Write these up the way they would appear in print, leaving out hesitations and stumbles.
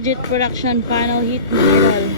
Intermediate production panel hit model.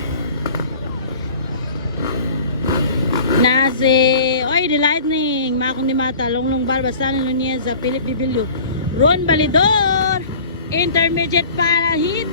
Nase, oy, the lightning, Makong Di Mata, Longlong Barba, Stanley Nunez, Philip Bibilio, Ron Balidor, intermediate panel hit.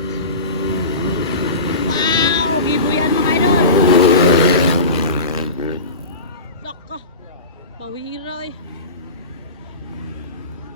Wow, bibuyan mga idol. Loko, pawiro eh.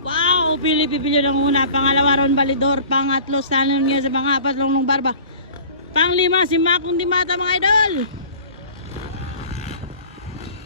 Wow, Philip Bibilio ng una, pangalawa Ron Balidor, pangatlo Stanley Nunez, pangapat Longlong Barba, panglima si Makong Di Mata mga idol.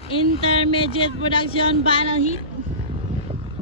Intermediate production panel hit.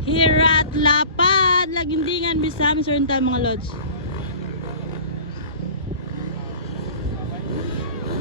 Hirat Lapad Lagindingan Bisam Surntal mga lods.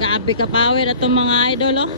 Grabe ka power atong mga idol oh.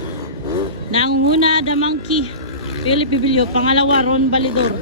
Nanguna The Monkey Philip Bibilio, pangalawa Ron Balidor,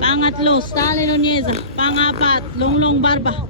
pangatlo Stanley Nunez, pangapat Longlong Barba,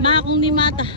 Makong Di Mata.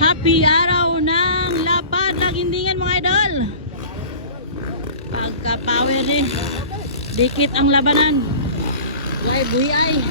Happy araw ng Lapad Lagindingan mga idol. Pagka-power din. Dikit ang labanan. Why buhay ay.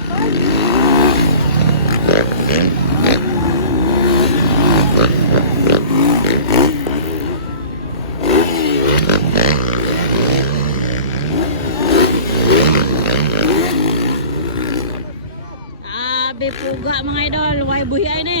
Sabi puga mga idol. Why buhay ay ni.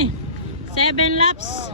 7 laps.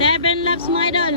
7 laps mga idol.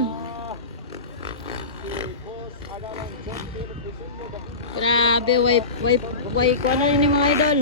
Grabe, way ko ano yun mga idol.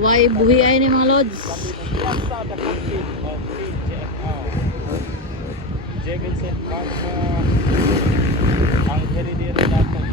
Way buhi ay ni mga lods. Ang heredero natin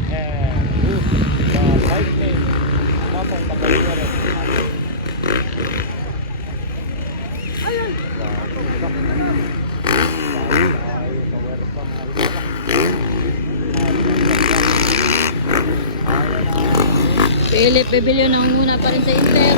Philip Bibilio ng muna pa rin sa Inter.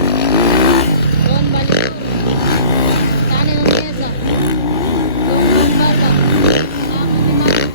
Ron Balidor, Stanley Nunez, Longlong Barba, Makong Di Mata.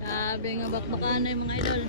Sabi nga bakbakan na yung mga idol.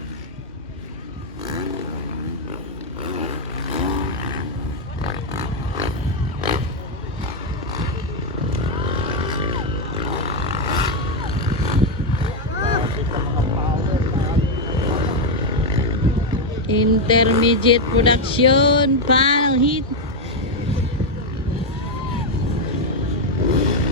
Intermediate production panel hit.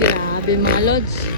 Grabe mga lods.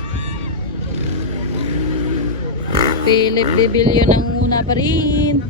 Philip Bibilio ng una pa rin.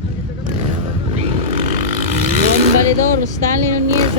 Ron Balidor, Stanley Nunez,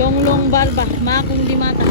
Longlong Barba, Makong Di Mata.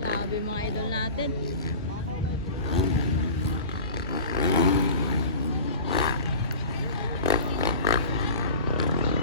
Grabe mga idol natin.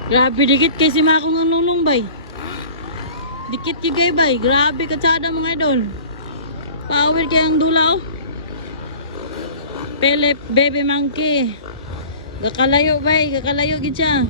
Grabe dikit kay si Makong ng Longlong bay. Dikit yung bay. Grabe katsada mga idol. Power kaya ang dula oh. Philip Baby Monkey. Gakalayo bay. Gakalayo gid siya.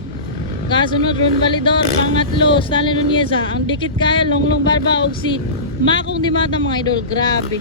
Kasunod Ron Balidor. Pangatlo Stanley Nunez. Ang dikit kaya Longlong Barba og si Makong Di Mata mga idol. Grabe.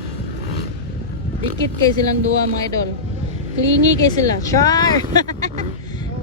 Dikit kay silang duwa mga idol. Clingy kay sila. Char!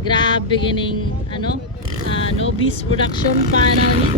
Grabe gining ano? Nobis production panel hit.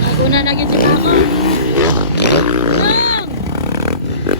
Ako na naging si Paco. Wow!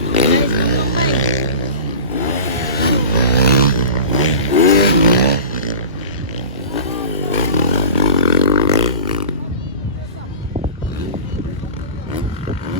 Guys, nagbakay.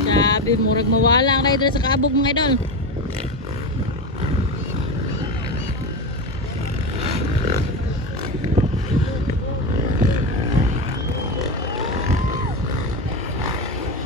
Sabi, murag mawala ang rider sa kaabog mga idol.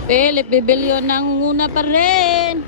Philip Bibilio nangunguna pa rin.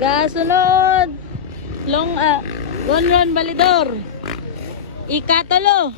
Gasunod. Ron Balidor. Ikatalo.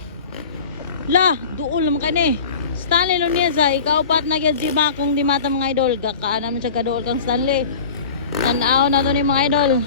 La, duol naman ka ni. Stanley Nuneza, ikaw pat na gyud si Makong di mata mga idol. Gakaan naman siya kaduol kang Stanley. Tanaw na to ni mga idol.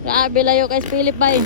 Grabe layo kay Philip bay.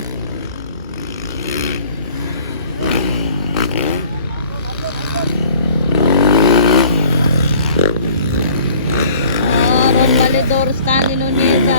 Ron Balidor, Stanley Nuneza,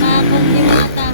Makong di mata.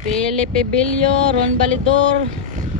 Philip Bibilio, Ron Balidor,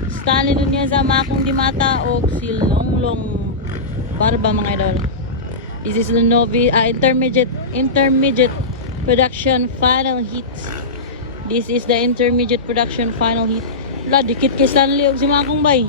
Stanley Nuneza, Makong di mata o si Longlong Barba mga idol. This is the intermediate production final heat. This is the intermediate production final heat. Wala, dikit kay Stanley o si Makong bay.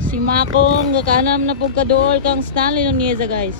Si Makong gakanam na pagkadool kang Stanley Nuneza guys.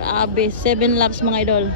Grabe, 7 laps mga idol.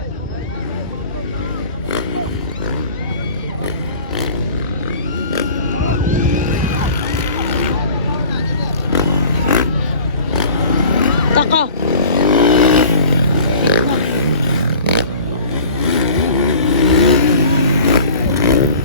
Taka.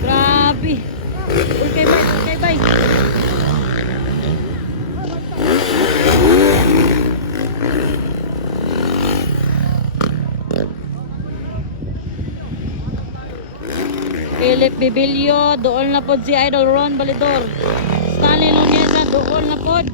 Grabe. Okay bye. Philip Bibilio, dool na pod si Idol Ron Balidor. Stanley Nuneza, dool na pod.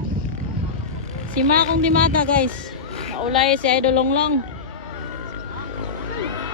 Si Makong di mata guys. Naulay si Idol Longlong.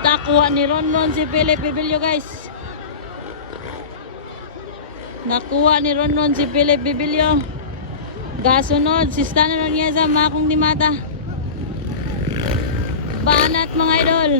Takuha ni Ron si Philip Bibilio guys. Nakuha ni Ron si Philip Bibilio. Gasunod si Stanley Nuneza, Makong di mata. Banat mga idol.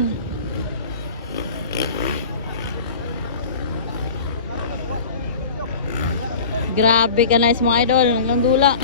Grabe ka nice mga idol. Hanggang dula.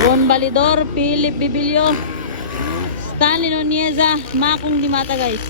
Ron Balidor, Philip Bibilio, Stanley Nuneza, Makong di mata guys.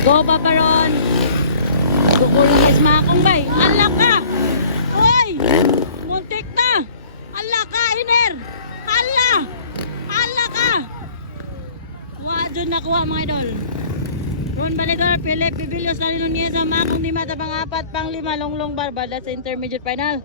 Go Papa Ron. Dukul na guys Makong bay. Ala ka! Uy! Muntik na! Ala ka, Iner! Ala ka! Mga dyan nakuha mga idol. Ron Balidor, Philip Bibilio, Stanley Nuneza, Makong di mata pang-4, pang-5, Longlong Barba. That's the intermediate final.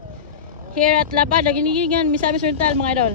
Here at Labad, Laginigingan, Misamis Oriental mga idol.